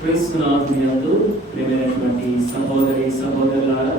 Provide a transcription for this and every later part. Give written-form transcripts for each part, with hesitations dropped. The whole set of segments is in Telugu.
క్రీస్తునాథునియందు ప్రియమైనటువంటి సహోదరి సహోదరులారా,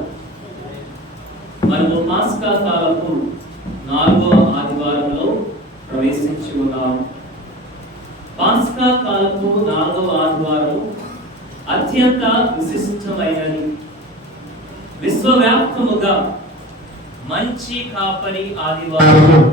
మనము పాస్కా కాలపు 4వ ఆదివారంలో ప్రవేశించి ఉన్నాము. పాస్కా కాలపు 4వ ఆదివారం అత్యంత విశిష్టమైనది. విశ్వవ్యాప్తముగా మంచి కాపరి ఆదివారం,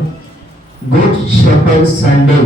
గుడ్ షెపర్డ్ సండే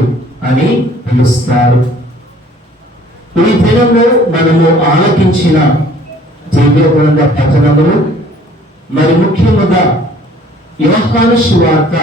అని పిలుస్తారు. ఈ దినము మనము ఆలకించిన దివ్య గ్రంథ పఠనములు, మరి ముఖ్యముగా యోహాను సువార్త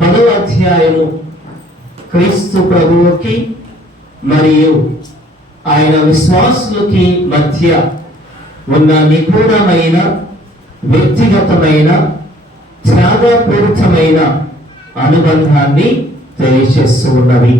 10వ అధ్యాయము క్రీస్తు ప్రభువుకి మరియు ఆయన విశ్వాసులకి మధ్య ఉన్న నిగూఢమైన వ్యక్తిగతమైన త్యాగపూరితమైన అనుబంధాన్ని తెలియజేస్తూ ఉన్నవి.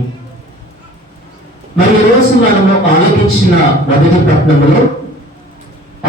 మరి ఈరోజు మనము ఆలోచించిన మొదటి పట్టణంలో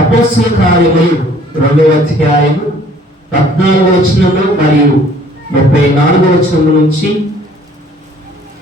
అపోస్తల కార్యములు 2వ అధ్యాయము 14వ వచనము మరియు 34వ వచనం నుంచి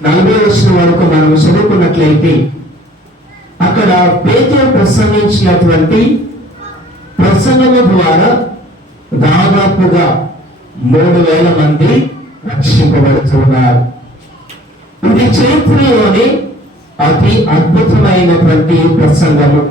40వ వచనం వరకు మనం చదువుకున్నట్లయితే, అక్కడ పేతురు ప్రసంగించినటువంటి ప్రసంగము ద్వారా దాదాపుగా 3000 మంది రక్షింపబడుతున్నారు. ఇది చరిత్రలోని అతి అద్భుతమైనటువంటి ప్రసంగము.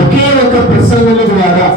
ఒకే ఒక ప్రసంగము ద్వారా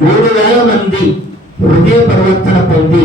3000 మంది హృదయ పరివర్తన పొంది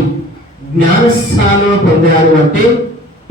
జ్ఞానస్నానం పొందారు అంటే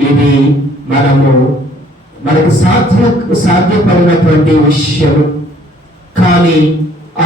ఇది మనకు సాధ్యపడినటువంటి విషయం. కానీ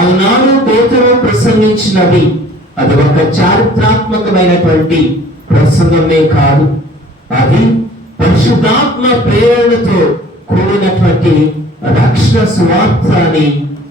ఆనాడు పేతురు ప్రసంగించినది అది ఒక చారిత్రాత్మకమైనటువంటి ప్రసంగమే కాదు, అది పరిశుద్ధాత్మ ప్రేరణతో కూడినటువంటి రక్షణ సువార్తని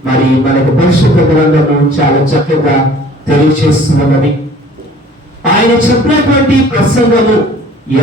మరి మనకు పరిశుద్ధ గ్రంథము చాలా చక్కగా తెలియజేస్తున్నది. ఆయన చెప్పినటువంటి ప్రసంగము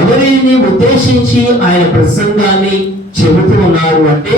ఎవరిని ఉద్దేశించి ఆయన ప్రసంగాన్ని చెబుతూ ఉన్నారు అంటే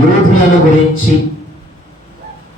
యూదుల గురించి.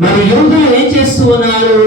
మరి యూదులు ఏం చేస్తూ ఉన్నారు?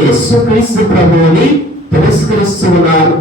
యేసుక్రీస్తు ప్రభువుని తిరస్కరిస్తూ ఉన్నారు.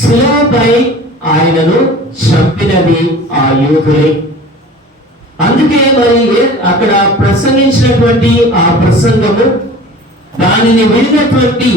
శిలువపై ఆయనను చంపినది ఆ యూదులే. అందుకే మరి అక్కడ ప్రసంగించినటువంటి ఆ ప్రసంగము, దానిని విడినటువంటి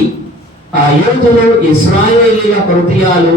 ఆ యూదులు, ఇశ్రాయేలీయుల హృదయాలు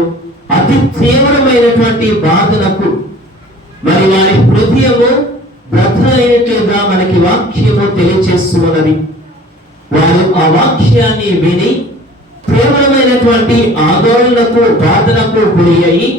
అతి తీవ్రమైనటువంటి బాధలకు మరి వారి హృదయము బ్రతులైనట్లుగా మనకి వాక్యము తెలియజేస్తున్నది. వారు ఆ వాక్యాన్ని విని తీవ్రమైనటువంటి ఆందోళనకు బాధలకు గురి అయి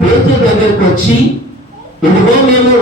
పేతురు దగ్గరకు వచ్చి, ఇదిగో మేము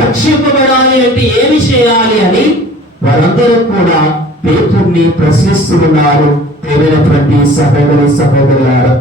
రక్షింపబడాలి అంటే ఏమి చేయాలి అని వారందరూ కూడా పేతురుని ప్రశ్నిస్తున్నారు. ప్రియమైనటువంటి సహోదరి సహోదరులారా,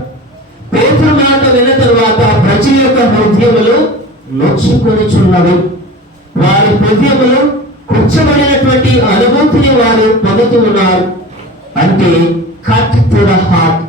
పేతురు మాట విన్న తరువాత ప్రజల యొక్క హృదయములు నొచ్చుకొనిచున్నవి. వారి హృదయములు కూర్చబడినటువంటి అనుభూతిని వారు పొందుతూ ఉన్నారు. అంటే కట్ టు ద హార్ట్,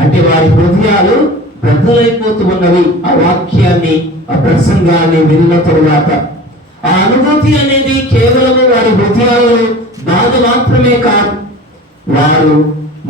అంటే వారి హృదయాలు బద్దలైపోతూ ఉన్నవి. ఆ వాక్యాన్ని, ఆ ప్రసంగాన్ని విన్న తరువాత ఆ అనుభూతి అనేది కేవలము వారి హృదయాలలో బాధ మాత్రమే కాదు,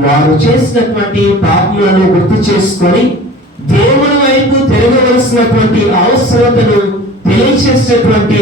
వారు చేసినటువంటి పాపములను గుర్తు చేసుకొని దేవుని వైపు తిరగవలసినటువంటి అవసరతను తెలియచేసినటువంటి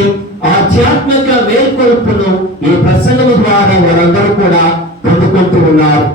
ఆధ్యాత్మిక మేల్కొల్పును ఈ ప్రసంగం ద్వారా వారందరూ కూడా పొందుకుంటూ ఉన్నారు.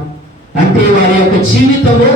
అంటే వారి యొక్క జీవితము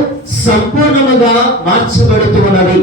సంపూర్ణముగా మార్చబడుతూ ఉన్నది.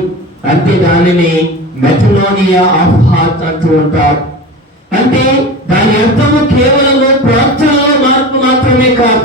అంటే దానిని మెటనోనియా ఆఫ్ హార్ట్ అంటూ ఉంటారు. అంటే దాని అర్థము కేవలము ప్రార్థనలో మార్పు మాత్రమే కాదు,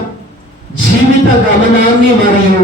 జీవిత గమనాన్ని మరియు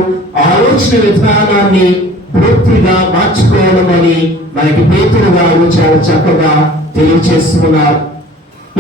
ఆలోచన విధానాన్ని పూర్తిగా మార్చుకోవడం అని మనకి పేతురు గారు చాలా చక్కగా తెలియజేస్తున్నారు.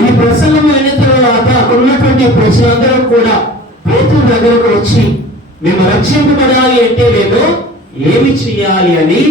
ఈ ప్రసంగం అయిన తర్వాత అక్కడ ఉన్నటువంటి ప్రజలందరూ కూడా పేతురు దగ్గరకు వచ్చి, మేము రక్షింపబడాలి అంటే మేము ఏమి చేయాలి అని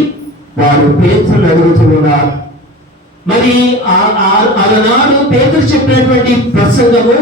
వారు పేతురుని అడుగుతున్నారు. మరి ఆనాడు పేతురు చెప్పినటువంటి ప్రసంగము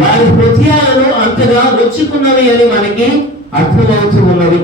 వారి హృదయాలను అంతగా నొచ్చుకున్నవి అని మనకి అర్థమవుతూ ఉన్నది.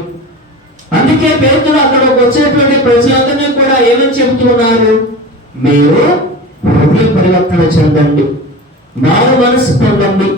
అందుకే పేతురు అక్కడ వచ్చినటువంటి ప్రజలందరినీ కూడా ఏమని చెబుతూ ఉన్నారు? మీరు హృదయ పరివర్తన చెందండి, మారు మనసు పొందండి,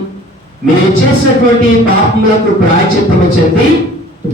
మీరు చేసినటువంటి పాపములకు ప్రాయశ్చిత్తము చెంది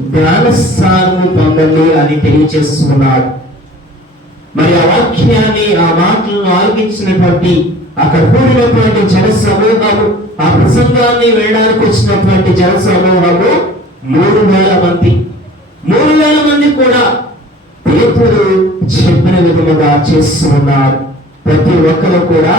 జ్ఞానస్నానము పొందండి అని తెలియజేస్తున్నాడు. మరి ఆ వాక్యాన్ని, ఆ మాటలను ఆలకించినటువంటి అక్కడ కూడినటువంటి జన సమూహము, ఆ ప్రసంగాన్ని వినడానికి వచ్చినటువంటి జన సమూహము 3,000 మంది. 3,000 మంది కూడా పేతురు చెప్పిన విధముగా చేస్తున్నారు. ప్రతి ఒక్కరు కూడా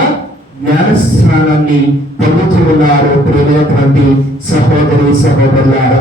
జ్ఞానస్నానాన్ని పొందుతూ ఉన్నారు. ప్రియమైనటువంటి సహోదరి సహోదరులారా,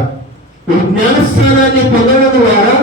ఈ జ్ఞానస్నానాన్ని పొందడం ద్వారా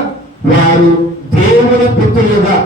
వారు దేవుని పుత్రులుగా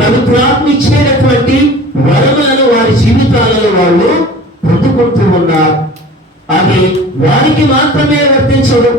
పవిత్రాత్మ ఇచ్చేటటువంటి వరములను వారి జీవితాలలో వాళ్ళు పొందుకుంటూ ఉన్నారు. అది వారికి మాత్రమే వర్తించదు.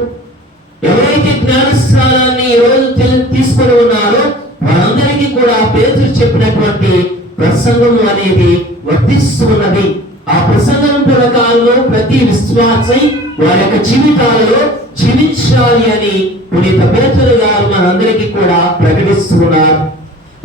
ఎవరైతే జ్ఞానస్నానాన్ని ఈ రోజు తీసుకొని ఉన్నారో వారందరికీ కూడా పేతురు చెప్పినటువంటి ప్రసంగము అనేది వర్తిస్తూ ఉన్నది. ఆ ప్రసంగం ప్రకారంలో ప్రతి విశ్వాసి వారి యొక్క జీవితాలలో జీవించాలి అని పునీత పేతురు గారు మనందరికీ కూడా ప్రకటిస్తున్నారు.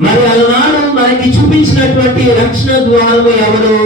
మరి అలనాడు మనకి చూపించినటువంటి రక్షణ ద్వారము ఎవరు?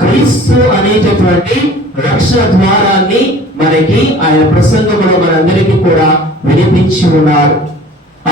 క్రీస్తు అనేటటువంటి రక్షణ ద్వారాన్ని మనకి ఆయన ప్రసంగంలో మనందరికీ కూడా వినిపించి ఉన్నారు.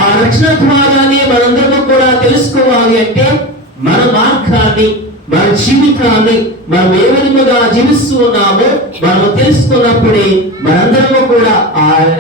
ఆ రక్షణ ద్వారాన్ని మనందరూ కూడా తెలుసుకోవాలి అంటే మన మార్గాన్ని, మన జీవితాన్ని మనం ఏ విధముగా జీవిస్తూ ఉన్నామో మనం తెలుసుకున్నప్పుడే మనందరము కూడా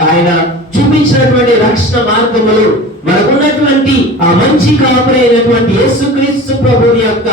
ఆయన చూపించినటువంటి రక్షణ మార్గములు, మనకున్నటువంటి ఆ మంచి కాపరి అయినటువంటి యేసుక్రీస్తు ప్రభువు యొక్క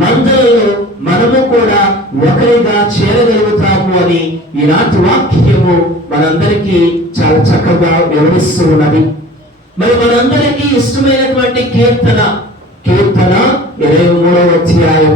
మందలలో మనము కూడా ఒకరిగా చేరగలుగుతాము అని ఈనాటి వాక్యము మనందరికీ చాలా చక్కగా వివరిస్తూ ఉన్నది. మరి మనందరికీ ఇష్టమైనటువంటి కీర్తన 23వ అధ్యాయం.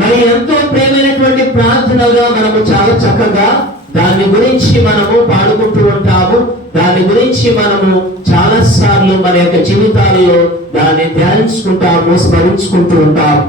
మరి ఎంతో ప్రేమైనటువంటి ప్రార్థనగా మనము చాలా చక్కగా దాని గురించి మనము పాడుకుంటూ ఉంటాము. దాని గురించి మనము చాలా సార్లు మన యొక్క జీవితాలలో దాన్ని ధ్యానించుకుంటాము, స్మరించుకుంటూ ఉంటాము.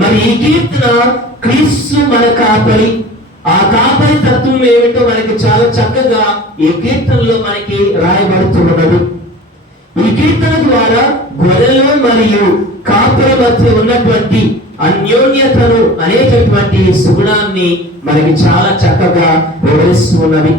మరి ఈ కీర్తన క్రీస్తు మన కాపరి, ఆ కాపరి తత్వం ఏమిటో మనకి చాలా చక్కగా ఈ కీర్తనలో మనకి రాయబడుతున్నది. ఈ కీర్తన ద్వారా గొర్రెలు మరియు కాపరి మధ్య ఉన్నటువంటి అన్యోన్యతను అనేటటువంటి సుగుణాన్ని మనకి చాలా చక్కగా వివరిస్తున్నది.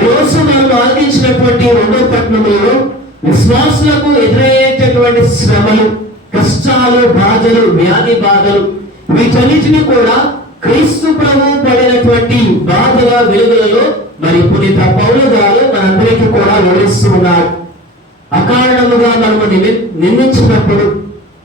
ఈరోజు మనం ఆలోచించినటువంటి 2వ పట్టణంలో విశ్వాసులకు ఎదురయ్యేటటువంటి శ్రమలు, కష్టాలు, బాధలు, వ్యాధి బాధలు, వీటన్నిటిని కూడా క్రీస్తు ప్రభువు పడినటువంటి బాధల వెలుగులలో మరి పునీత పౌలు గారు మనందరికీ కూడా వివరిస్తూ ఉన్నారు. అకారణముగా మనము నిందించినప్పుడు,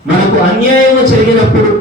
మనకు అన్యాయము జరిగినప్పుడు,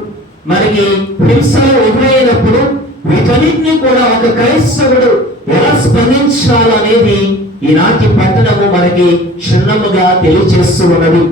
మనకి హింసలు ఎదురైనప్పుడు వీటన్నిటిని కూడా ఒక క్రైస్తవుడు ఎలా స్పందించాలనేది ఈనాటి పట్టణము మనకి క్షుణ్ణముగా తెలియజేస్తూ ఉన్నది.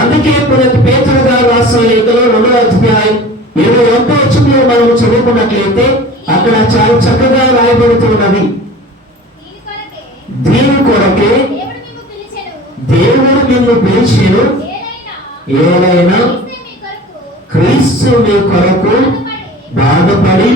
అందుకే పునీత పేతురు గారు రాసిన లేఖలో 2వ అధ్యాయం 21వ వచనంలో మనం చదువుకున్నట్లయితే అక్కడ చాలా చక్కగా రాయబడుతున్నది. దీని కొరకే దేవుడు మిమ్ము పిలిచెను, ఏలైనా క్రీస్తు మీ కొరకు బాధపడి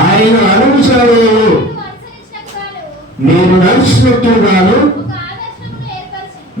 ఆయన అడుగుజాడలలో మీరు నడిచినట్లుగాను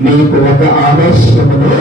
మీకు ఒక ఆదర్శమును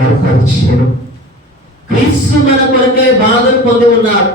ఏర్పరిచెను. క్రీస్తు మన కొరకే బాధలు పొంది ఉన్నాడు.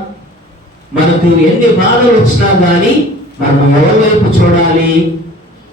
మనకు ఎన్ని బాధలు వచ్చినా గానీ మనం ఎవరి వైపు చూడాలి?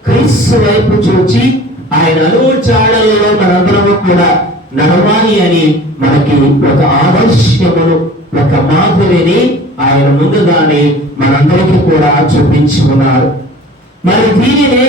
క్రీస్తు వైపు చూచి ఆయన అడుగు జాడలలో మనందరము కూడా నడవాలి అని మనకి ఒక ఆదర్శమును, ఒక మాదిరిని ఆయన ముందుగానే మనందరికీ కూడా చూపించి ఉన్నారు. మరి దీనినే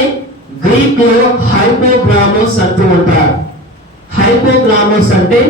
గ్రీక్ లో హైపోగ్రామోస్ అంటూ ఉంటారు. హైపోగ్రామోస్ అంటే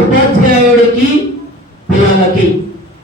ఉపాధ్యాయుడికి పిల్లలకి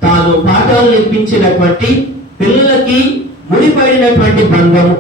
తాను పాఠాలు నేర్పించినటువంటి పిల్లలకి ముడిపడినటువంటి బంధము.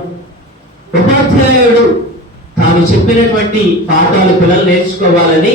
ఉపాధ్యాయుడు తాను చెప్పినటువంటి పాఠాలు పిల్లలు నేర్చుకోవాలని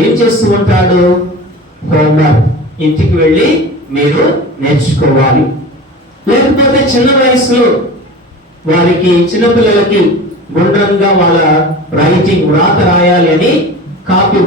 ఏం చేస్తూ ఉంటాడు? హోంవర్క్, ఇంటికి వెళ్ళి మీరు నేర్చుకోవాలి. లేకపోతే చిన్న వయసులో వారికి, చిన్నపిల్లలకి గుండ్రంగా వాళ్ళ రైటింగ్, వ్రాత రాయాలి అని కాపీ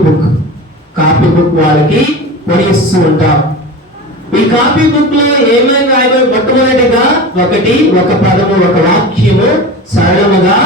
బుక్ వాళ్ళకి కొనిస్తూ ఉంటాం. ఈ కాపీ బుక్ లో ఏమేమి రాయబడి, మొట్టమొదటిగా ఒక పదము, ఒక వాక్యము సరళముగా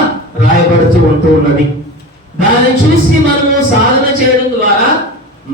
రాయబడుతూ ఉంటూ ఉన్నది. దాన్ని చూసి మనము సాధన చేయడం ద్వారా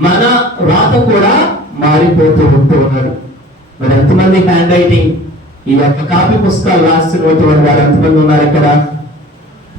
మన వ్రాత కూడా మారిపోతూ ఉంటూ ఉన్నది. మరి ఎంతమంది హ్యాండ్ రైటింగ్ ఈ యొక్క కాపీ పుస్తకాలు రాస్తున్నటువంటి వారు ఎంతమంది ఉన్నారు ఇక్కడ?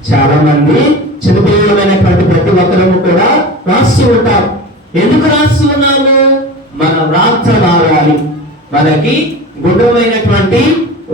చాలా మంది. చిన్నపిల్లలమైనటువంటి ప్రతి ఒక్కరము కూడా రాస్తూ ఎందుకు రాసి ఉన్నాము? మన వ్రాత మారాలి, మనకి గుణమైనటువంటి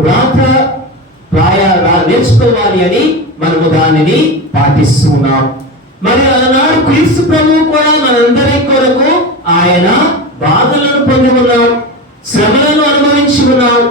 వ్రాత నేర్చుకోవాలి అని మనము దానిని పాటిస్తున్నాం. మరి ఆనాడు క్రీస్తు ప్రభువు కూడా మనందరి కొరకు ఆయన బాధలను పొంది ఉన్నాడు, శ్రమలను అనుభవించి ఉన్నాడు.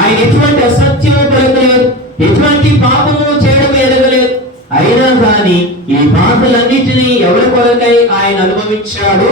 ఆయన ఎటువంటి అసత్యము పలకలేదు, ఎటువంటి పాపము చేయడం ఎరగలేదు. అయినా కానీ ఈ బాధలన్నిటినీ ఎవరి కొరకై ఆయన అనుభవించాడు?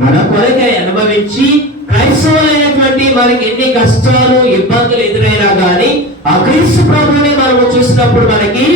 మన కొరకై అనుభవించి, క్రైస్తవులైనటువంటి మనకి ఎన్ని కష్టాలు ఇబ్బందులు ఎదురైనా కానీ ఆ క్రీస్తు ప్రభువుని మనము చూసినప్పుడు మనకి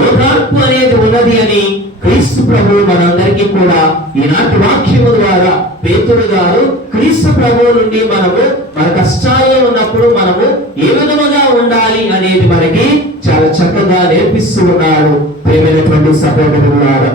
ఓదార్పు అనేది ఉన్నది అని క్రీస్తు ప్రభువు మనందరికీ కూడా ఈనాటి వాక్యము ద్వారా పేతురు గారు క్రీస్తు ప్రభువు నుండి మనము మన కష్టాల్లో ఉన్నప్పుడు మనము ఏ విధముగా ఉండాలి అనేది మనకి చాలా చక్కగా నేర్పిస్తూ ఉన్నాడు. ప్రియమైనటువంటి సహోదరులారా,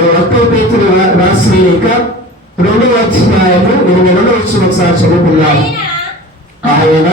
1 పేతురు రాసిన లేఖ 2వ అధ్యాయము 22వ వచనం ఒకసారి చదువుకుందాం. ఆయన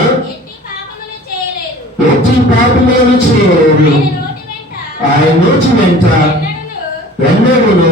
ఎట్టి పాపములను చేయలేదు, ఆయన నోటి వెంట ఎన్నడూను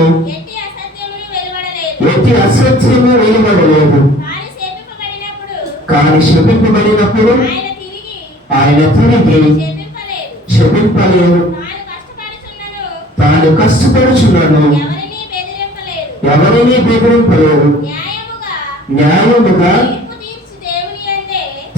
ఎట్టి అసత్యము వెలువడలేదు. కానీ శపింపబడినప్పుడు ఆయన తిరిగి శపింపలేదు. తాను కష్టపడుచున్నాడు, ఎవరిని బెదిరింపలేదు. న్యాయముగా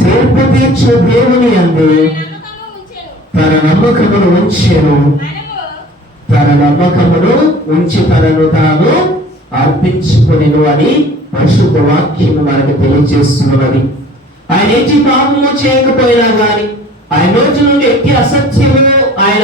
తీర్పు తీర్చు దేవుని యందు తన నమ్మకమును ఉంచెను. తన నమ్మకమును ఉంచి తనను తాను అర్పించుకొనెను అని పరిశుద్ధ వాక్యము మనకు తెలియజేస్తున్నది. ఆయన ఎట్టి పాపము చేయకపోయినా గాని, ఆయన రోజు నుండి ఎట్టి అసత్యమును ఆయన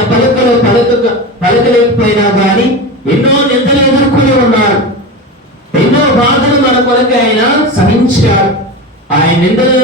పలకలేకపోయినా గాని ఎన్నో నిందలు ఎదుర్కొని ఉన్నాడు. ఎన్నో బాధలు మన కొరకు ఆయన సహించాడు. ఆయన నిందలు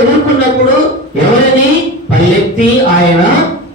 ఎదుర్కొన్నప్పుడు ఎవరిని పల్లెత్తి ఆయన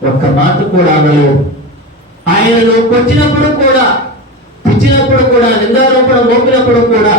ఒక్క మాట కూడా అనలేదు. ఆయనను కొట్టినప్పుడు కూడా, పుచ్చినప్పుడు కూడా, నిందారోపణ మోపినప్పుడు కూడా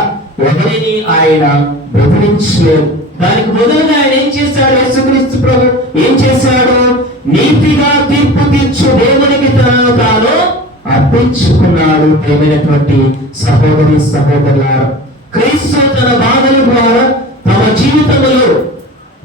ఎవరిని ఆయన బెదిరించలేదు. దానికి మొదలుగా ఆయన ఏం చేశాడు? యేసుక్రీస్తు ప్రభు ఏం చేశాడు? నీతిగా తీర్పు తీర్చు దేవునికి తనను తాను అర్పించుకున్నాడు. ప్రియమైనటువంటి సహోదరి సహోదరులారా, క్రీస్తు తన బాధల ద్వారా తమ జీవితంలో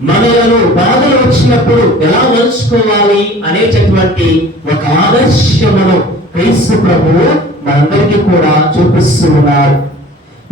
మనలను బాధలు వచ్చినప్పుడు ఎలా మలుచుకోవాలి అనేటటువంటి ఒక ఆదర్శమును క్రీస్తు ప్రభువు మనందరికీ కూడా చూపిస్తూ ఉన్నారు.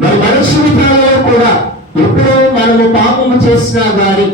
మరి మన జీవితాలలో కూడా ఎప్పుడో మనము పాపము చేసినా గాని,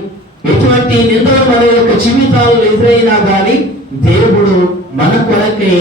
ఎటువంటి నిందలు మన యొక్క జీవితాల్లో ఎదురైనా గాని దేవుడు మన కొరకై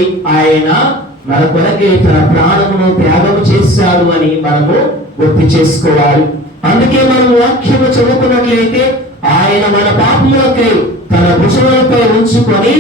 తన ప్రాణమును త్యాగము చేశాడు అని మనము గుర్తు చేసుకోవాలి. అందుకే మనం వాక్యము చదువుకున్నట్లయితే ఆయన మన పాపములకై తన భుజములపై ఉంచుకొని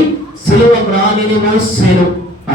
సిలువ మ్రానిని మోసెను.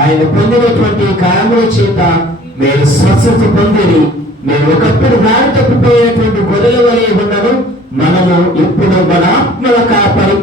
ఆయన పొందినటువంటి గాయముల చేత మీరు స్వస్థత పొందిరి. మేము ఒకప్పుడు దారి తప్పిపోయినటువంటి గొర్రెల వలె ఉన్నాము. మనము ఇప్పుడు మన ఆత్మల కాపరి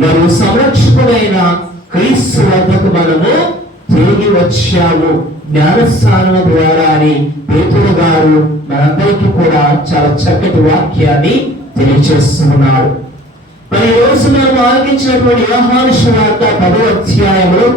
మరియు సంరక్షకుడైన క్రీస్తు వద్దకు మనము తిరిగి వచ్చాము జ్ఞానస్నానం ద్వారా అని పేతురు గారు మనందరికీ కూడా చాలా చక్కటి వాక్యాన్ని తెలియజేస్తున్నారు. మరి ఈ రోజు మనం ఆలకించినటువంటి యోహాను సువార్త 10వ అధ్యాయములో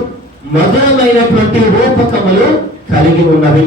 మధురమైనటువంటి రూపకములు కలిగి ఉన్నవి.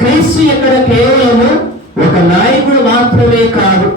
క్రీస్తు ఇక్కడ కేవలము ఒక నాయకుడు మాత్రమే కాదు,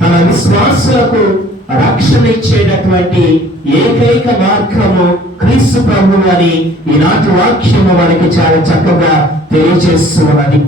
తన విశ్వాసులకు రక్షణ ఇచ్చేటటువంటి ఏకైక మార్గము క్రీస్తు ప్రభువు అని ఈనాటి వాక్యము మనకి చాలా చక్కగా తెలియజేస్తున్నది.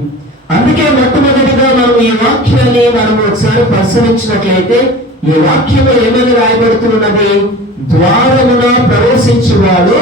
అందుకే మొట్టమొదటిగా మనం ఈ వాక్యాన్ని మనం ఒకసారి పరిశీలించినట్లయితే ఈ వాక్యము ఏమని రాయబడుతున్నది? ద్వారమున ప్రవేశించువాడు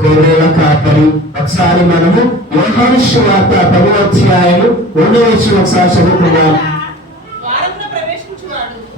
గొర్రెల కాపరి. ఒకసారి మనము యోహాను సువార్త 10వ అధ్యాయము 2వ వచనం ఒకసారి చదువుకుందాం.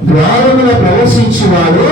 ద్వారమున ప్రవేశించువాడు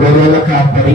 గొర్రెల కాపరి.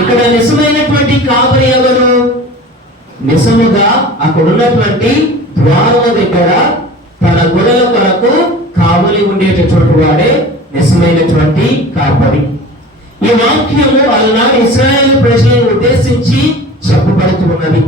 ఇక్కడ నిజమైనటువంటి కాపరి ఎవరు? నిజముగా అక్కడ ఉన్నటువంటి ద్వారము దగ్గర తన గొర్రెల కొరకు కావలి ఉండేటటువంటి వాడే నిజమైనటువంటి కాపరి. ఈ వాక్యము అలనాడు ఇశ్రాయేలు ప్రజలను ఉద్దేశించి చెప్పబడుతున్నది.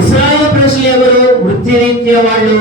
ఇశ్రాయేలు ప్రజలు ఎవరు? వృత్తిరీత్యా వాళ్ళు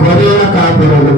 గొర్రెల కాపరులు.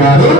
వారు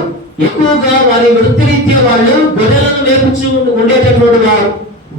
ఎక్కువగా వారి వృత్తిరీత్యా వాళ్ళు గొర్రెలను మేపుచూ ఉండేటటువంటి వారు,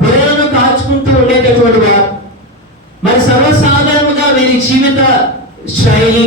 గొర్రెలను కాచుకుంటూ ఉండేటటువంటి వారు. మరి సర్వసాధారణంగా వీరి జీవిత శైలి,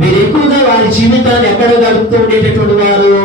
వీరు ఎక్కువగా వారి జీవితాన్ని ఎక్కడ గడుపుతూ ఉండేటటువంటి వారు?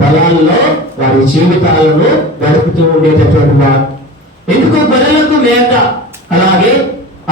పొలాల్లో వారి జీవితాలను గడుపుతూ ఉండేటటువంటి వారు. ఎందుకు? గొర్రెలకు మేత, అలాగే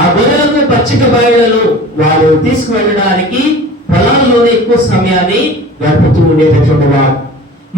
ఆ గొర్రెలకు పచ్చిక బయళ్లను వారు తీసుకువెళ్ళడానికి పొలాల్లోనే ఎక్కువ సమయాన్ని గడుపుతూ ఉండేటటువంటి వారు.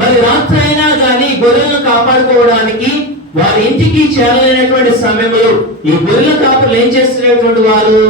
మరి రాత్రి అయినా కానీ గొర్రెలను కాపాడుకోవడానికి వారి ఇంటికి చేరలేనటువంటి సమయంలో ఈ గొర్రెల కాపరులు ఏం చేస్తున్నటువంటి వారు?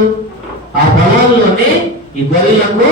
ఆ పొలాల్లోనే ఈ గొర్రెలకు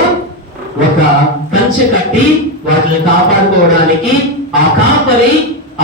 ఒక కంచె కట్టి వాటిని కాపాడుకోవడానికి ఆ కాపరి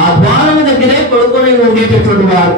ఆ ద్వారం దగ్గరే పడుకొని ఉండేటటువంటి వారు.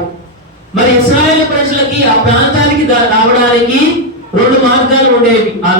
మరి ఇశ్రాయేలు ప్రజలకి ఆ ప్రాంతానికి రావడానికి 2 మార్గాలు ఉండేవి ఆ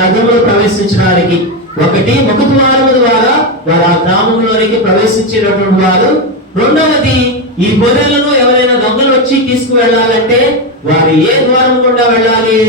నగరంలో ప్రవేశించడానికి. ఒకటి ముఖద్వారం ద్వారా వారు ఆ గ్రామంలోనికి ప్రవేశించేటటువంటి వారు. రెండవది, ఈ గొర్రెలను ఎవరైనా దొంగలు వచ్చి తీసుకువెళ్ళాలంటే వారు ఏ ద్వారం గుండా వెళ్ళాలి?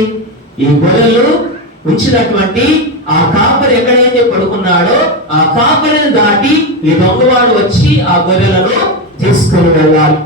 ఈ గొర్రెలు ఉంచినటువంటి ఆ కాపరి ఎక్కడైతే పడుకున్నాడో ఆ కాపరిని దాటి ఈ దొంగవాడు వచ్చి ఆ గొర్రెలను తీసుకుని వెళ్ళాలి.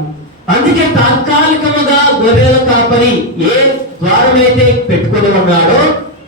అందుకే తాత్కాలికముగా గొర్రెల కాపరి ఏ ద్వారం అయితే పెట్టుకుని ఉన్నాడో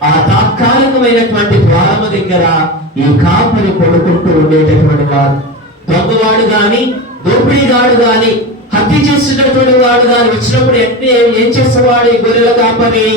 ఆ తాత్కాలికమైనటువంటి ద్వారము దగ్గర ఈ కాపరి పడుకుంటూ ఉండేటటువంటి వాడు. దొంగవాడు గాని, దోపిడీదాడు గాని, హత్య చేసేటటువంటి వాడు గాని వచ్చినప్పుడు ఏం చేసేవాడు? ఈ గొర్రెల కాపరి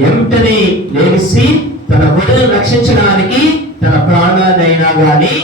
వెంటనే లేచి తన గొర్రెలను రక్షించడానికి తన ప్రాణాన్నైనా గాని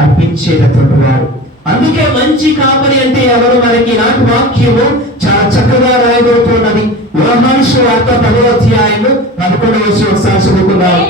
అర్పించేటటువంటి వాడు. అందుకే మంచి కాపరి అంటే ఎవరు? మనకి నాటి వాక్యము చాలా చక్కగా రాయబడుతున్నది. యోహాను సువార్త 10వ అధ్యాయము 11వ వచనం ఒకసారి చదువుకుందాం.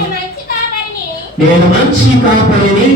నేను మంచి కాపరిని,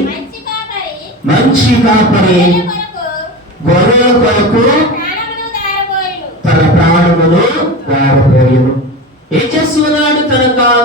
మంచి కాపరి గొర్రెల కొరకు తన ప్రాణమును దారపోయెను. ఏం చేస్తున్నాడు?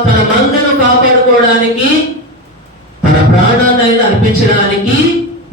తన మందను కాపాడుకోవడానికి, తన ప్రాణాన్ని అర్పించడానికి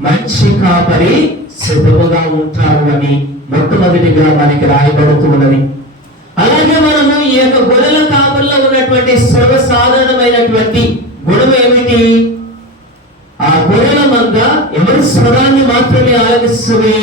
మంచి కాపరి సిద్ధముగా ఉంటారు అని మొట్టమొదటిగా మనకి రాయబడుతున్నది. అలాగే మనము ఈ యొక్క గొర్రెల కాపరిలో ఉన్నటువంటి సర్వసాధారణమైనటువంటి గుణం ఏమిటి? ఆ గొర్రెల మంద ఎవరి స్వరాన్ని మాత్రమే ఆలకిస్తుంది?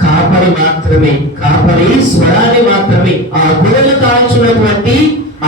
కాపరి మాత్రమే. కాపరి స్వరాన్ని మాత్రమే, ఆ గొర్రెలు కాల్చున్నటువంటి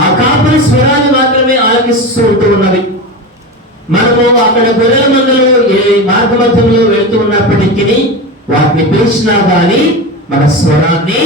ఆ కాపరి స్వరాన్ని మాత్రమే ఆలకిస్తూ ఉన్నవి. మనము అక్కడ గొర్రెల మందలు ఏ మార్గ మధ్యంలో వెళుతూ ఉన్నప్పటికీ వాటిని పిలిచినా గాని మన స్వరాన్ని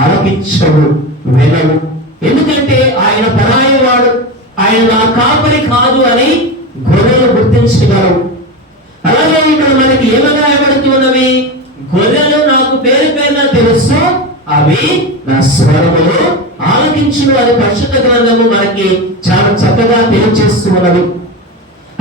ఆలకించవు, వినవు. ఎందుకంటే ఆయన పరాయి వాడు, ఆయన నా కాపరి కాదు అని గొర్రెలు గుర్తించగలవు. అలాగే ఇక్కడ మనకి ఏమగా రాయబడుతున్నవి? గొర్రెలు నాకు పేరు పేరున తెలుసు, అవి నా స్వరములు ఆలకించును అని పరిశుద్ధ గ్రంథము మనకి చాలా చక్కగా తెలియజేస్తూ ఉన్నది.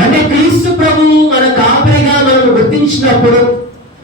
అంటే క్రీస్తు ప్రభువు మన కాపరిగా మనం గుర్తించినప్పుడు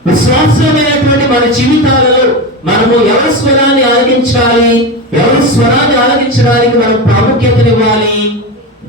విశ్వాసమైనటువంటి మన జీవితాలలో మనము ఎవరి స్వరాన్ని ఆలకించాలి? ఎవరి స్వరాన్ని ఆలకించడానికి మనం ప్రాముఖ్యతనివ్వాలి?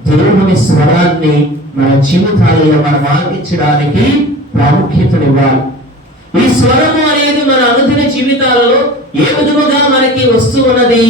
దేవుని స్వరాన్ని మన జీవితాలలో మనం ఆలకించడానికి ప్రాముఖ్యతనివ్వాలి. ఈ స్వరము అనేది మన అనుదిన జీవితాలలో ఏ విధముగా మనకి వస్తూ ఉన్నది?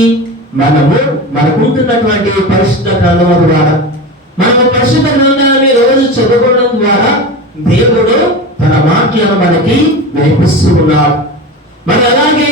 మనకుంటున్నటువంటి పరిశుద్ధ గ్రంథము ద్వారా, మనము పరిశుద్ధ గ్రంథాన్ని రోజు చదువుకోవడం ద్వారా దేవుడు తన మాటలను మనకి వినిపిస్తూ ఉన్నాడు. మరి అలాగే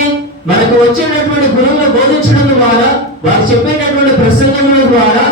మనకు వచ్చేటటువంటి గురువులు బోధించడం ద్వారా, వారు చెప్పేటటువంటి ప్రసంగముల ద్వారా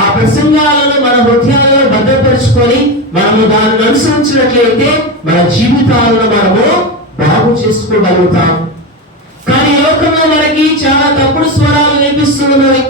ఆ ప్రసంగాలను మన హృదయాలలో భద్రపరుచుకొని మనము దానిని అనుసరించినట్లయితే మన జీవితాలను మనము బాగు చేసుకోగలుగుతాం. కానీ లోకంలో మనకి చాలా తప్పుడు స్వరాలు వినిపిస్తున్నాయి.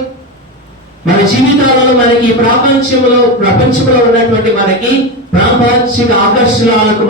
మన జీవితాలలో మనకి ప్రపంచంలో ఉన్నటువంటి మనకి ప్రాపంచిక ఆకర్షణలకు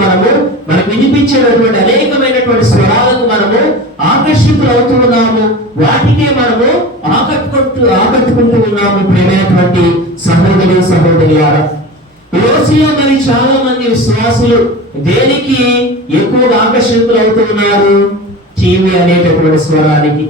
మనకు వినిపించేటటువంటి అనేకమైనటువంటి స్వరాలకు మనము ఆకర్షితులు అవుతున్నాము. వాటికే మనము ఆకట్టుకుంటూ ఉన్నాము. ప్రియమైనటువంటి సహోదరి సహోదరులారా, ఈ రోజుల్లో మరి చాలా మంది విశ్వాసులు దేనికి ఎక్కువగా ఆకర్షితులు అవుతున్నారు? టీవీ అనేటటువంటి స్వరానికి,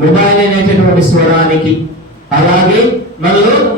మొబైల్ అనేటటువంటి స్వరానికి. అలాగే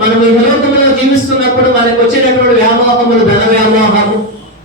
మనం ఈ లోకంలో జీవిస్తున్నప్పుడు మనకు వచ్చేటటువంటి వ్యామోహములు, ధన వ్యామోహము,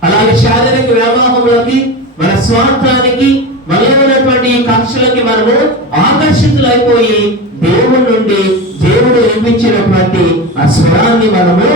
అలాగే శారీరక వ్యామోహములకి, మన స్వార్థానికి, మనలో ఉన్నటువంటి కక్షలకి మనము ఆకర్షితులైపోయి దేవుడి నుండి దేవుడు నిర్మించినటువంటి ఆ స్వరాన్ని మనము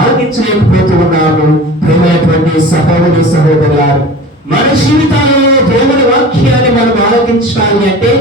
ఆలకించలేకపోతూ ఉన్నాము. ప్రియమైనటువంటి సహోదరి సహోదరులారు, మన జీవితాలలో దేవుడి వాక్యాన్ని మనం ఆలకించాలి అంటే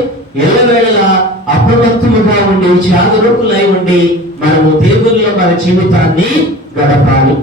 ఎల్లవేళలా అప్రమత్తముగా ఉండి, జాగరూకులై ఉండి మనము దేవునిలో మన జీవితాన్ని గడపాలి.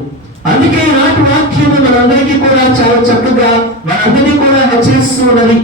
అందుకే నాటి వాక్యము మనందరికీ కూడా చాలా చక్కగా మనందరినీ కూడా హెచ్చరిస్తూ ఉన్నది.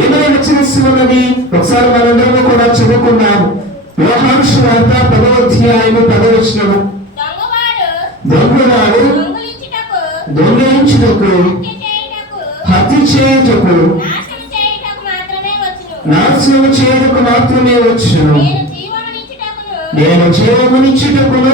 ఏమైనా హెచ్చరిస్తూ ఉన్నది? ఒకసారి మనందరూ కూడా చదువుకున్నాము. యోహాను సువార్త 10వ అధ్యాయము 10వ వచనము. దొంగవాడు దొంగిలించుటకు, హత్య చేయుటకు, నాశనము చేయుటకు మాత్రమే వచ్చును. నేను జీవమునిచ్చుటకును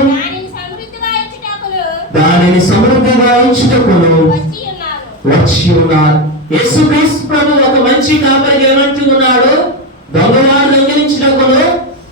దానిని సమృద్ధిగా ఇచ్చుటకును వచ్చి ఉన్నాను. యేసుక్రీస్తు ప్రభు ఒక మంచి కాపరికి ఏమంటూ ఉన్నాడు? దొంగవాడు దొంగిలించుటకును,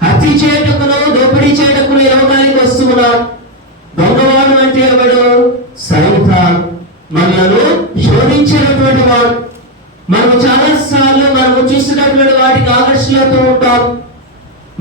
హత్య చేయుటకును, దోపిడీ చేయుటకును ఈ లోకానికి వస్తూ ఉన్నాడు. దొంగవాడు అంటే ఎవడు? సైతాన్. మనలను శోధించినటువంటి వాడు. మనము చాలా సార్లు మనము చూసినటువంటి వాటికి ఆకర్షణతో ఉంటాం.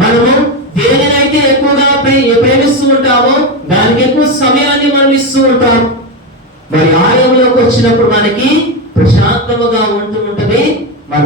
మనము దేనినైతే ఎక్కువగా ప్రేమిస్తూ ఉంటామో దానికి ఎక్కువ సమయాన్ని మనం ఇస్తూ ఉంటాం. మరి ఆలయంలోకి వచ్చినప్పుడు మనకి ప్రశాంతముగా ఉంటది. మన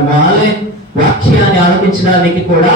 వాక్యాన్ని ఆలపించడానికి కూడా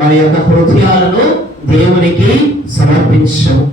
మన యొక్క హృదయాలను దేవునికి సమర్పించము.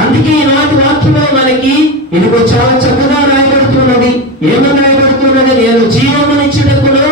అందుకే ఈనాటి వాక్యంలో మనకి ఇదిగో చాలా చక్కగా రాయబడుతున్నది. ఏమని రాయబడుతున్నది? నేను జీవమునిచ్చుటకును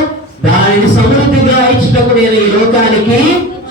దానిని సమృద్ధిగా ఇచ్చుటకు నేను ఈ లోకానికి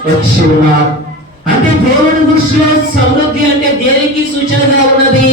వచ్చి ఉన్నాను. అంటే దేవుని దృష్టిలో సమృద్ధి అంటే దేనికి సూచనగా ఉన్నది?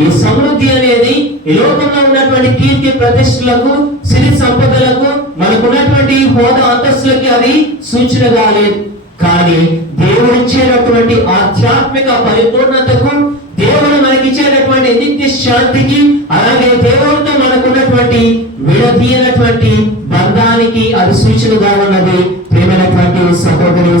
ఈ సమృద్ధి అనేది ఈ లోకంలో ఉన్నటువంటి కీర్తి ప్రతిష్టలకు, సిరి సంపదలకు, మనకున్నటువంటి హోదా అంతస్తులకి అది సూచనగా లేదు. కానీ దేవుడు ఇచ్చేటటువంటి ఆధ్యాత్మిక పరిపూర్ణతకు, దేవుడు మనకి ఇచ్చేటటువంటి నిత్య శాంతికి, అలాగే దేవుడితో మనకున్నటువంటి విడదీయనటువంటి బంధానికి అది సూచనగా ఉన్నది. ప్రియమైనటువంటి సహోదరి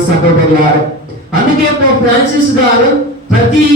సహోదరులారా, అందుకే ఫ్రాన్సిస్ గారు ప్రతి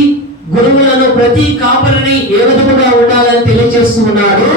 గురువులను, ప్రతి కాపరిని ఏ విధముగా ఉండాలని తెలియజేస్తూ ఉన్నాడు.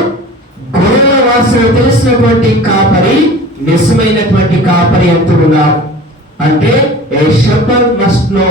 గురువుల వాసన తెలిసినటువంటి కాపరి నిజమైనటువంటి కాపరి అంటూ ఉన్నారు. అంటే a shepherd must know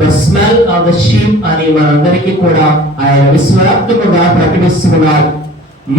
the smell of the sheep అని మనందరికీ కూడా ఆయన విశ్వవ్యాప్తముగా ప్రకటిస్తున్నారు.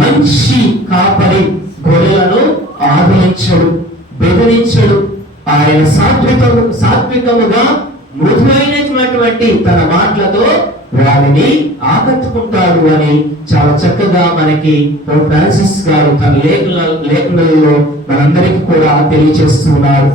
మంచి కాపరి గొర్రెలను ఆదరించడు, బెదిరించడు. ఆయన సాత్వికముగా మృదువైనటువంటి తన మాటలతో వారిని ఆకట్టుకుంటాడు అని చాలా చక్కగా మనకి ఫ్రాన్సిస్ గారు తన లేఖనాలలో మనందరికీ కూడా తెలియజేస్తున్నారు.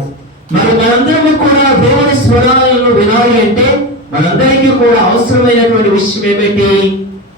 మరి మనందరము కూడా దేవుని స్వరాలను వినాలి అంటే మనందరికీ కూడా అవసరమైనటువంటి విషయం ఏమిటి?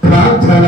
ప్రార్థన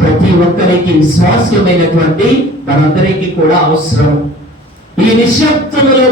ప్రతి ఒక్కరికి విశ్వాసమైనటువంటి మనందరికీ కూడా అవసరం. ఈ నిశ్శబ్దములో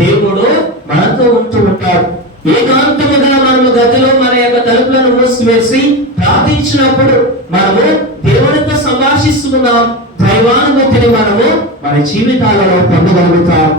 దేవుడు మనతో ఉంటూ ఉంటాడు. ఏకాంతముగా మనము గదిలో మన యొక్క తలుపులను మూసివేసి ప్రార్థించినప్పుడు మనము దేవునితో సంభాషిస్తున్నాం. దైవానుభూతిని మనము మన జీవితాలలో పొందగలుగుతాం.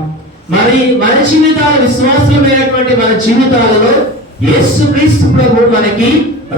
మరి మన జీవితాల విశ్వాసమైనటువంటి మన జీవితాలలో యేసుక్రీస్తు ప్రభు మనకి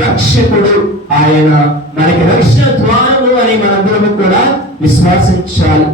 రక్షకుడు, ఆయన మనకి రక్షణ ద్వారము అని మనందరము కూడా విశ్వాసించాలి.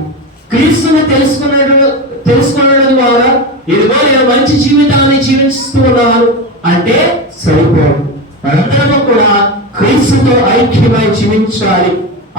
క్రీస్తుని తెలుసుకునడం ద్వారా ఇదిగో నేను మంచి జీవితాన్ని జీవిస్తున్నాను అంటే సరిపోదు. మనందరము కూడా క్రీస్తుతో ఐక్యమై జీవించాలి.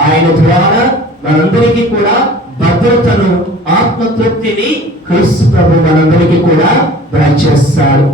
ఆయన ద్వారా మనందరికీ కూడా భద్రతను, ఆత్మతృప్తిని క్రీస్తు ప్రభు మనందరికీ కూడా దయచేస్తాడు.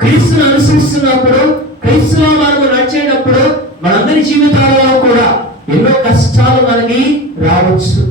క్రీస్తును అనుసరిస్తున్నప్పుడు, క్రీస్తులో మనము నడిచేటప్పుడు మనందరి జీవితాలలో కూడా ఎన్నో కష్టాలు మనకి రావచ్చు.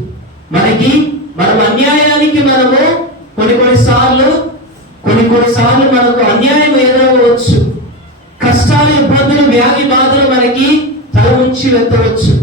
మనం అన్యాయానికి మనము కొన్ని సార్లు మనకు అన్యాయం ఎదురవచ్చు. కష్టాలు, ఇబ్బందులు, వ్యాధి బాధలు మనకి తల ఉంచి వెత్తవచ్చు.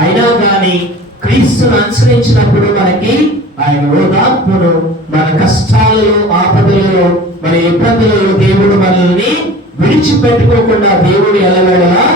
అయినా కానీ క్రీస్తును అనుసరించినప్పుడు మనకి ఆయన ఓదార్పును, మన కష్టాలలో, ఆపదలలో, మన ఇబ్బందులలో దేవుడు మనల్ని విడిచిపెట్టుకోకుండా దేవుడు ఎల్లవేళలా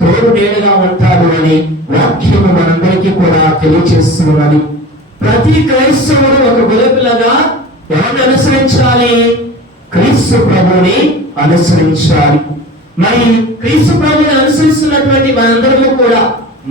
తోడు నీడగా ఉంటాడు అని వాక్యము మనందరికీ కూడా తెలియజేస్తున్నది. ప్రతి క్రైస్తవుడు ఒక గొల్లపిల్లగా ఎవరిని అనుసరించాలి? క్రీస్తు ప్రభుని అనుసరించాలి. మరి క్రీస్తు ప్రభుని అనుసరిస్తున్నటువంటి మనందరము కూడా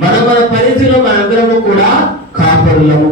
మన పరిధిలో మనందరము కూడా కాపరులము.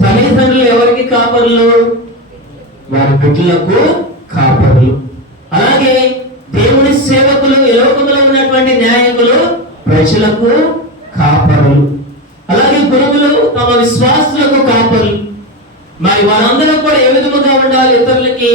తల్లిదండ్రులు ఎవరికి కాపరులు? వారి బిడ్డలకు కాపరులు. అలాగే దేవుని సేవకులు, ఈ లోకంలో ఉన్నటువంటి న్యాయకులు ప్రజలకు కాపరులు. అలాగే గురువులు తమ విశ్వాసులకు కాపరులు. మరి వారందరూ కూడా ఏ విధముగా ఉండాలి? ఇతరులకి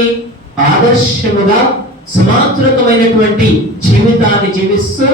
ఆదర్శముగా, సమాంతరకమైనటువంటి జీవితాన్ని జీవిస్తూ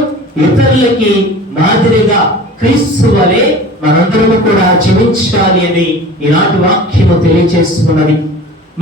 ఇతరులకి మాదిరిగా క్రీస్తు వలె మనందరము కూడా జీవించాలి అని ఈనాటి వాక్యము తెలియజేస్తున్నది.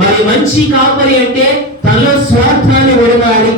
మరి మంచి కాపరి అంటే తనలో స్వార్థాన్ని విడనాడి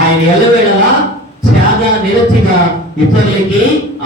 ఆయన ఎల్లవేళలా త్యాగ నిరతిగా ఇతరులకి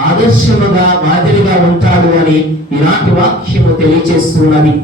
ఆదర్శముగా మాదిరిగా ఉంటాడు అని ఈనాటి వాక్యము తెలియజేస్తున్నది.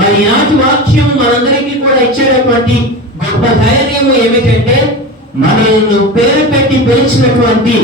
మరి ఈనాటి వాక్యం మనందరికీ కూడా ఇచ్చేటటువంటి గొప్ప ధైర్యం ఏమిటంటే, మనల్ని పేరు పెట్టి పిలిచినటువంటి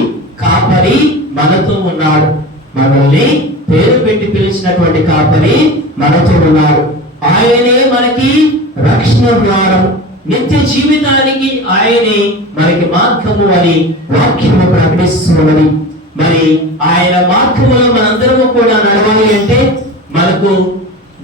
కాపరి మనతో ఉన్నాడు. మనల్ని పేరు పెట్టి పిలిచినటువంటి కాపరి మనతో ఉన్నాడు. ఆయనే మనకి రక్షణ ద్వారం, నిత్య జీవితానికి ఆయనే మనకి మార్గము అని వాక్యము ప్రకటిస్తున్నది. మరి ఆయన మార్గములో మనందరము కూడా నడవాలి అంటే మనకు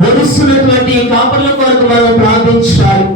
బోధిస్తున్నటువంటి కాపర్ల కొరకు మనం ప్రార్థించాలి.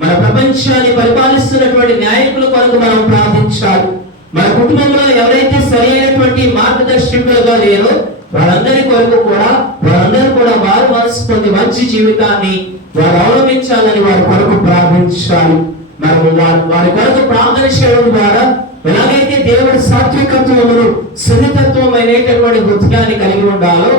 మన ప్రపంచాన్ని పరిపాలిస్తున్నటువంటి నాయకుల కొరకు మనం ప్రార్థించాలి. మన కుటుంబంలో ఎవరైతే సరైనటువంటి మార్గదర్శకులుగా లేరో వారందరి కొరకు కూడా వారందరూ కూడా వారు మనసు పొంది మంచి జీవితాన్ని వారు అవలంబించాలని వారి కొరకు ప్రార్థించాలి. మనము వారి కొరకు ప్రార్థన చేయడం ద్వారా ఎలాగైతే దేవుడి సాత్వికత్వమును సున్నితత్వం అనేటటువంటి హృదయాన్ని కలిగి ఉండాలో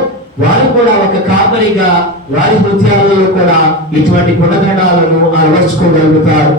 వారు కూడా ఒక కాపరిగా వారి హృదయాలలో కూడా ఇటువంటి గుణగణాలను అలవర్చుకోగలుగుతారు.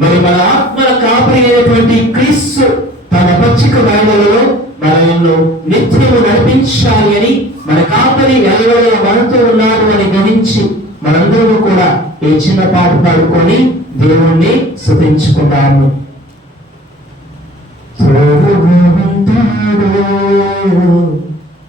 మరి మన ఆత్మల కాపరి అయినటువంటి క్రీస్తు తన పచ్చిక బయలులలో మనల్ని నిత్యము నడిపించాలి అని మన కాపరి ఎల్లవేళలా మనతో ఉన్నాడు అని గ్రహించి మనందరూ కూడా ఈ చిన్న పాట పాడుకొని దేవుణ్ణి స్తుతించుకుందాము.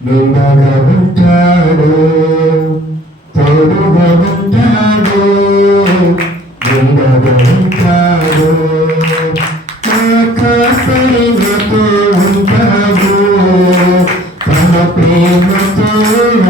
నిండగా ఉంటాడు, తోడుగా ఉంటాడు, నిండగా ఉంటాడు, నా కాపరి నాతో ఉంటాడు, తన ప్రేమతో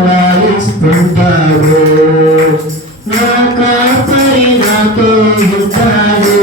లాలిస్తుంటాడు, నా కాపరి నాతో ఉంటాడు,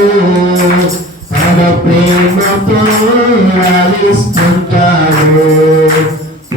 తన ప్రేమతో లాలిస్తుంటాడు.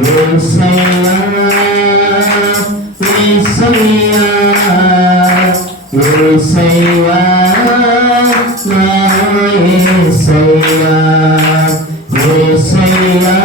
యేసయ్యా యేసయ్యా యేసయ్యా నా యేసయ్యా యేసయ్యా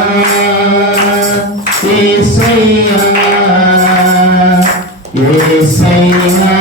యేసయ్యా యేసయ్యా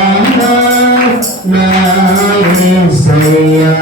నా యేసయ్యా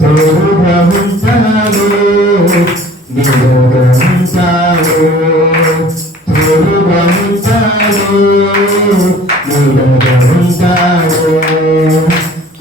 తోడుగా ఉంటాడు, నిలువుగా ఉంటాడు, తోడుగా ఉంటాడు, నిలువుగా ఉంటాడు.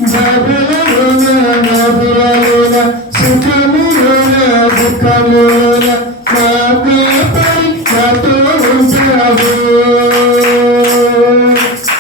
బాధలలోన బాధలలోన సుఖములోన దుఃఖములోన నా కాపరి నాతో ఉంటాడు,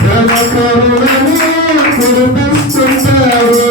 తన కరుణను కురిపిస్తుంటాడు.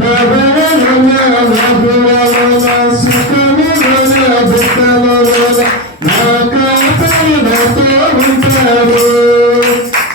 బాధలలోన బాధలలోన సుఖములోన దుఃఖములోన నా కాపరి నాతో ఉంటాడు,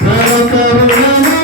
తన కరుణను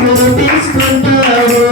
కురిపిస్తుంటాడు.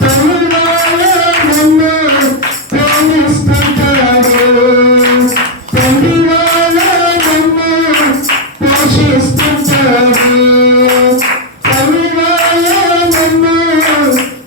తండ్రివాలా నన్ను ప్రేమిస్తుంటాడు, తండ్రివాలా నన్ను పోషిస్తుంటాడు, తండ్రివాలా నన్ను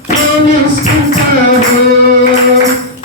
ప్రేమిస్తుంటాడు,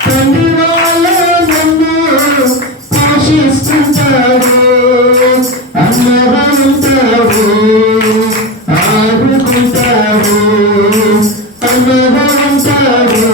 తండ్రివాలా నన్ను పోషిస్తుంటాడు. అన్నగా ఉంటాడు, ఆదుకుంటాడు, అన్నగా ఉంటాడు,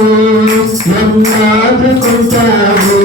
నన్ను ఆదుకుంటాడు,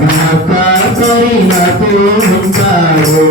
నా కాపరి నాతో ఉంటాడు,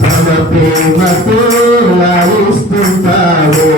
తన ప్రేమతో లాలిస్తుంటాడు,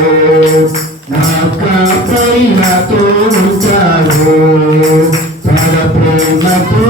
నా కాపరి నాతో ఉంటాడు, తన ప్రేమతో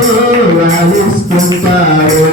లాలిస్తుంటాడు.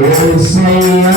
యేసయ్యా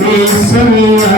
యేసయ్యా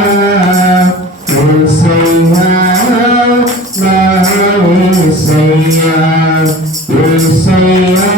యేసయ్యా నా యేసయ్యా యేసయ్యా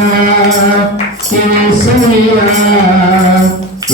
యేసయ్యా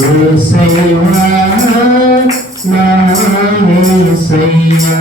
యేసయ్యా నా యేసయ్యా.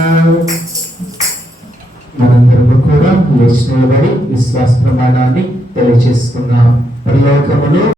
మనందరము కూడా లేచి నిలబడి విశ్వాస ప్రమాణాన్ని తెలియజేస్తున్నాం. పరలోకములో